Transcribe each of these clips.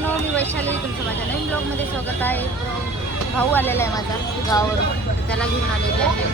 मित्रांनो, मी वैशाली, तुमचं माझ्या नवीन ब्लॉगमध्ये स्वागत आहे. भाऊ आलेला आहे माझा गावावरून, त्याला घेऊन आलेले आहे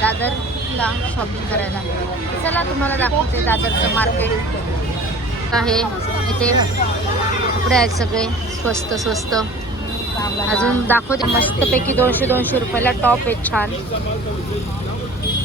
दादरला शॉपिंग करायला. चला तुम्हाला दाखवते दादरचं मार्केट आहे. इथे कपडे आहेत सगळे स्वस्त स्वस्त. अजून दाखवते मस्तपैकी 200 रुपयाला टॉप आहेत छान.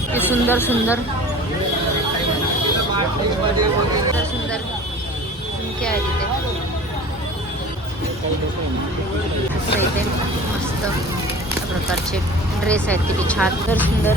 ते सुंदर सुंदर सुंदर झुमके आहेत इथे. इथे मस्त प्रकारचे ड्रेस आहेत किती छान. तर सुंदर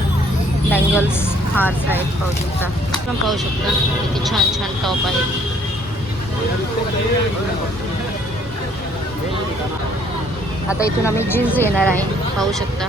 बँगल्स हार्स आहेत पाहू शकता. आपण पाहू शकता किती छान छान टॉप आहेत. आता इथून आम्ही जीन्स घेणार आहे. पाहू शकता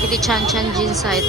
किती छान छान जीन्स आहेत.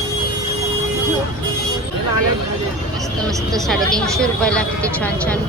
मस्त मस्त 350 रुपयाला किती छान छान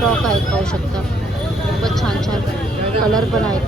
टॉप आहेत पाहू शकता. खूपच छान छान कलर पण आहेत.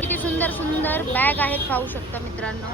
किती सुंदर सुंदर बॅग आहेत पाहू शकता मित्रांनो.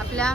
आपल्या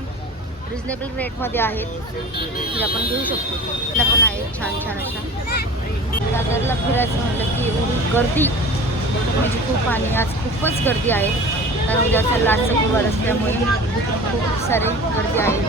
रिजनेबल रेटमध्ये आहेत, जे आपण घेऊ शकतो. त्याला पण आहे छान छान अशा. दादरला फिरायचं म्हटलं की एवढी गर्दी म्हणजे खूप. आणि आज खूपच गर्दी आहे, कारण उद्याचा लाटचा गुरुवार असल्यामुळे खूप सारी गर्दी आहे.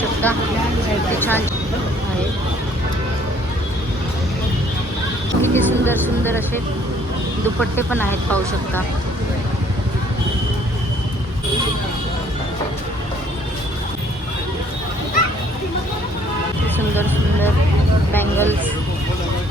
शकता किती छान आहे. किती सुंदर सुंदर असे दुपट्टे पण आहेत पाहू शकता. सुंदर सुंदर बँगल्स,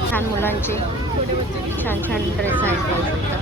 छान मुलांचे छान छान ड्रेस आहेत पाहू शकता.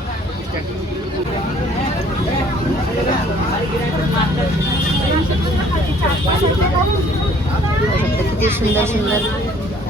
किती सुंदर सुंदर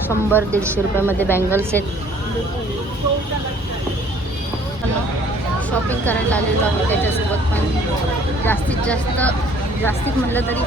100-150 रुपयामध्ये बँगल्स आहेत. शॉपिंग करायला आलेलो आहोत. त्याच्यासोबत पण जास्तीत म्हटलं तरी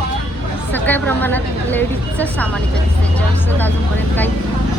सगळ्या प्रमाणात लेडीजचं सामान इथं दिसते. जास्त अजूनपर्यंत काही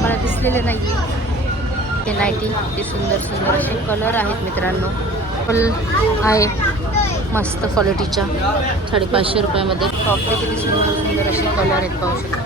मला दिसलेले नाही आहे. ते नाईटी ते सुंदर सुंदर असे कलर आहेत मित्रांनो. फुल आहे मस्त क्वालिटीच्या 550 रुपयामध्ये. टॉपचे किती सुंदर सुंदर असे कलर आहेत पाहू शकता.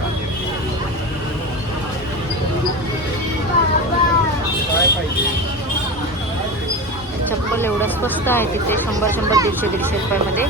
चप्पल एवढं स्वस्त आहे तिथे. 100-150 रुपयामध्ये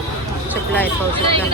चप्पल आहेत पाहू शकता.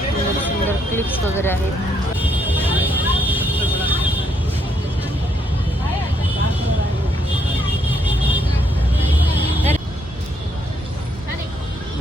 सुंदर सुंदर क्लिप्स वगैरे आहेत.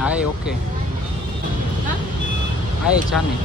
आहे ओके आहे छान आहे.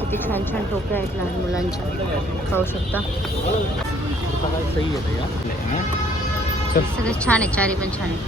किती छान छान टोप्या आहेत लहान मुलांच्या पाहू शकता. सगळे छान आहे, चारी पण छान आहे.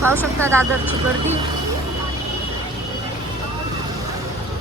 पाहू शकता दादरची गर्दी.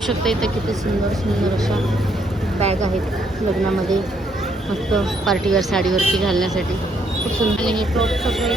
शकता इथं किती सुंदर सुंदर अशा बॅग आहेत लग्नामध्ये, मस्त पार्टीवेअर साडीवरती घालण्यासाठी. खूप सुंदर. आणि हे टॉप सगळे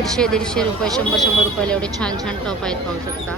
150 रुपये 100 रुपयाला एवढे छान छान टॉप आहेत पाहू शकता.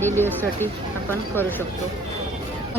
डेली वेअरसाठी आपण करू शकतो.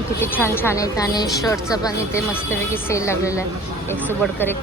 किती छान छान आहेत. आणि शर्टचा पण इथे मस्तपैकी सेल लागलेला आहे. 100 बडकर एक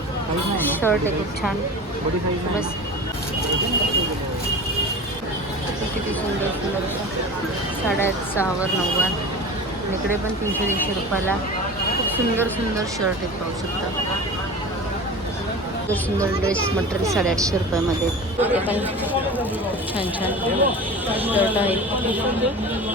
शर्ट आहे खूप छान. बस किती सुंदर सुंदर साड्या आहेत 6वर 9वर. इकडे पण 300 रुपयाला खूप सुंदर सुंदर शर्ट आहेत पाहू शकता. सुंदर ड्रेस मटेरियल 850 रुपयामध्ये. ते पण खूप छान छान शर्ट आहेत.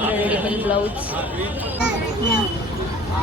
Readymade blouse.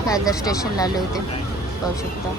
दादर स्टेशनला आले होते पाहू शकता.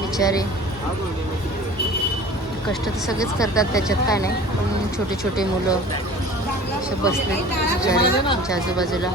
बिचारे कष्ट तर सगळेच करतात, त्याच्यात काय नाही. पण छोटे छोटे मुलं असे बसले बिचारे त्यांच्या आजूबाजूला.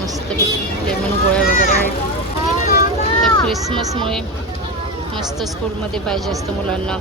मस्त लेमन गोळ्या वगैरे आहेत. तर क्रिसमसमुळे मस्त स्कूलमध्ये पाहिजे असतं मुलांना.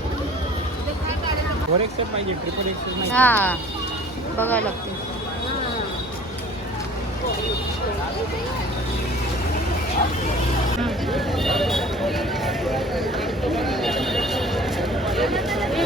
हां बघायला लागते.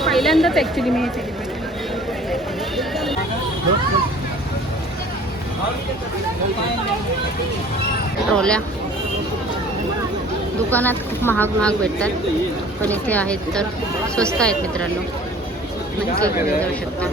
पहिल्यांदाच ॲक्च्युली मी हे सेलिब्रेट ट्रॉल्या दुकानात खूप महाग महाग भेटतात, पण इथे आहेत तर स्वस्त आहेत मित्रांनो, नक्की घेऊन जाऊ शकता.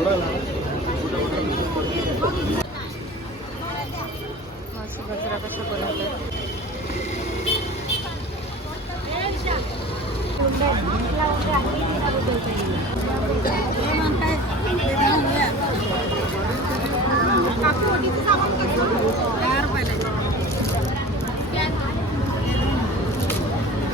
मस्त गजरा कशा बनवतात.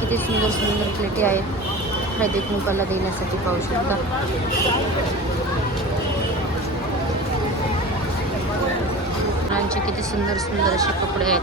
किती सुंदर सुंदर प्लेटी आहेत हळदी कुंकाला देण्यासाठी, पाहू शकता. मुलांचे किती सुंदर सुंदर असे कपडे आहेत.